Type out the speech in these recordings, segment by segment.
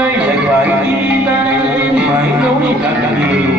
nay lại phải chia tay em, phải nói thật nhiều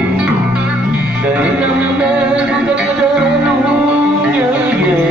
để năm nay con cách luôn nhớ về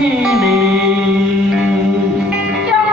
kỷ niệm. Gió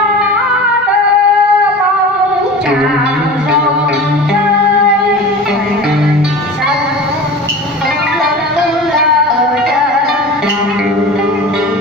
đưa bóng tràn sông chơi xanh lơ lơ trên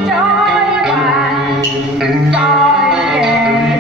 trôi hoài trôi về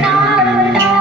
nơi đâu.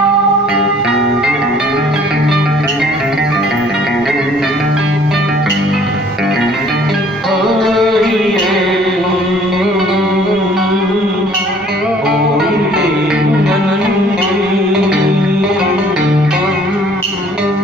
Ơi em ôi tìm anh đi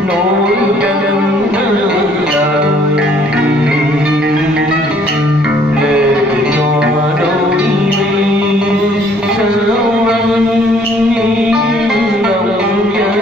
nỗi đau lời lệ nhòa đôi mi sao anh lòng chơi.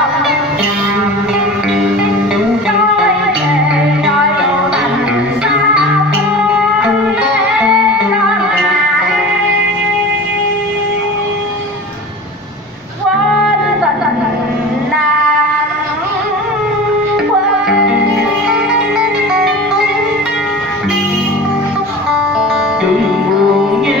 Đừng buồn nhé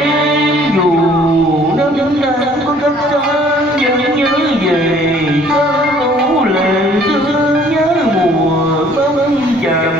dù năm đã có cách xa vẫn nhớ về câu lệ xưa nhớ mùa bóng chàm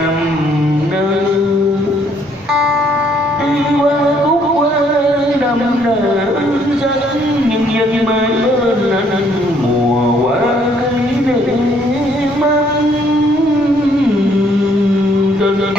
nơ đi qua khúc qua năm nở xanh nhưng vẫn mãi bên anh mùa qua cây để mang tình.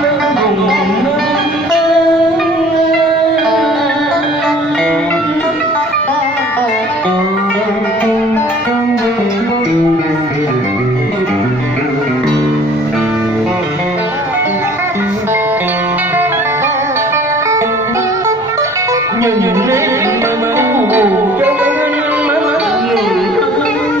Nhìn nét máu buồn cho anh mắt người thân,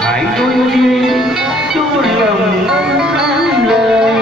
hãy thôi đi cho lòng anh lời.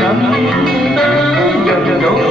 Năm dần đôi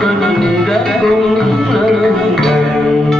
tình đã cùng lớn gần,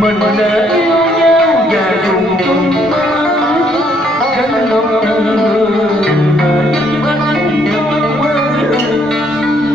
mình để yêu nhau và cùng chung mơ gắn lòng người giúp anh cho quê hương.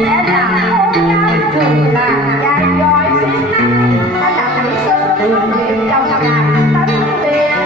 Sẽ là hôn nhân trường làng trai giỏi xinh anh là kỹ sư công nghiệp trong ngành tấn tiền.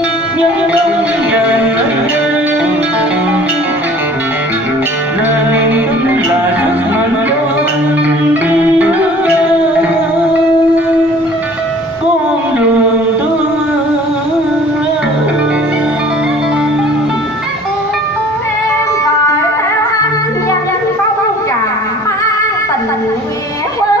tình nghĩa quân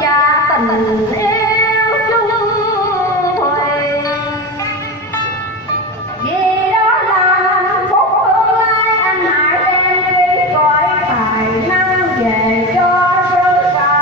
và tình yêu chung thủy. Vì đó là phúc tương lai anh hãy đem đi gọi tài năng về cho xứ sở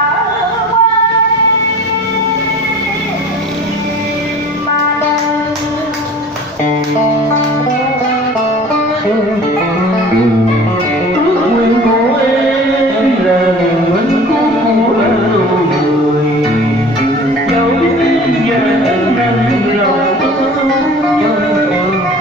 mà đừng ước nguyện của em là niềm hạnh phúc của người dẫu biết giờ nằm lòng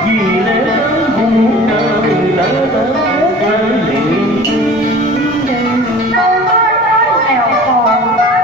vì lẽ đó cuộc đời đã liền đâu mới đến nghèo khổ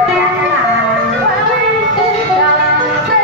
gian nan với đời thế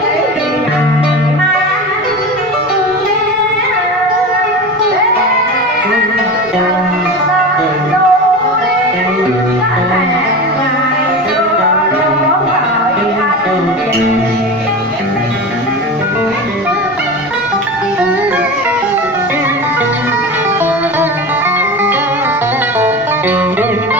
nghĩ ngày mai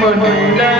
mình đã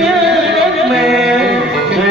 nhớ đất mẹ thì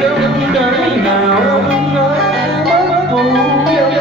không đời nào nói mất phụ dân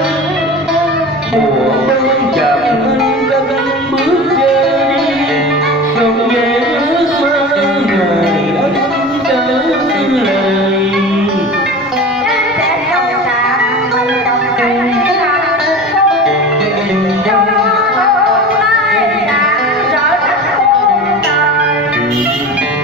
mùa đông chạm cánh bước về đi không về ước mơ ngày anh trở lại.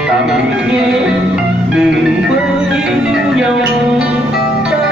Tạm biệt nhé đừng với nhau ta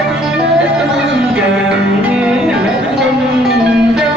ơn chàng nghĩa là anh ra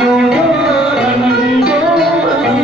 dù có anh có ơn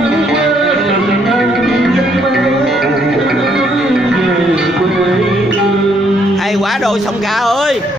từng anh giấc mơ về quê hương. Hay quá đôi sông ca ơi.